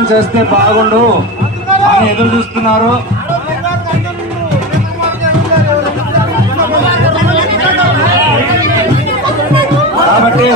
కళ్యాణం చేస్తే బాగుండు అని ఎదురు చూస్తున్నారు. కాబట్టి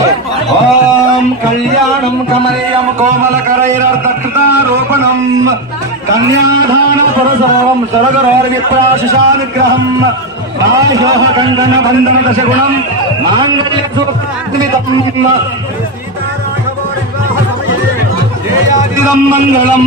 ఓం కళ్యాణం కమనీయం కోమలకరైరర్ధకృతారోపణం కన్యాదాన పురసరం సరగరోర్విప్రాశిషానుగ్రహం బాహ్యోహ కంకణ బంధన దశగుణం మాంగళ్యసూత్రం మంగళం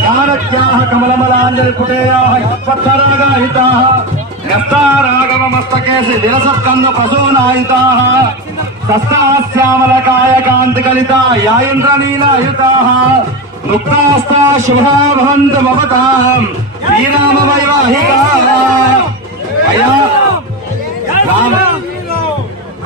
జానక్యాః కమలమలాంజలిపుటేయాః పత్తరాగాహితాః న్యస్తారాగమస్తకేసి విలసత్కంద ప్రసూనాయితాః తస్తాశ్యామలకాయ కాంతికలితా యాయింద్రనీలాయుతాః ముక్తాస్తా శుభా భవంతు భవతాం శ్రీరామ వైవాహికాః. అయ్యా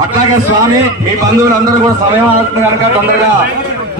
అట్లాగే స్వామి మీ బంధువులందరూ కూడా సమయం అవుతుంది కనుక తొందరగా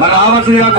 మరి రావాల్సిందిగా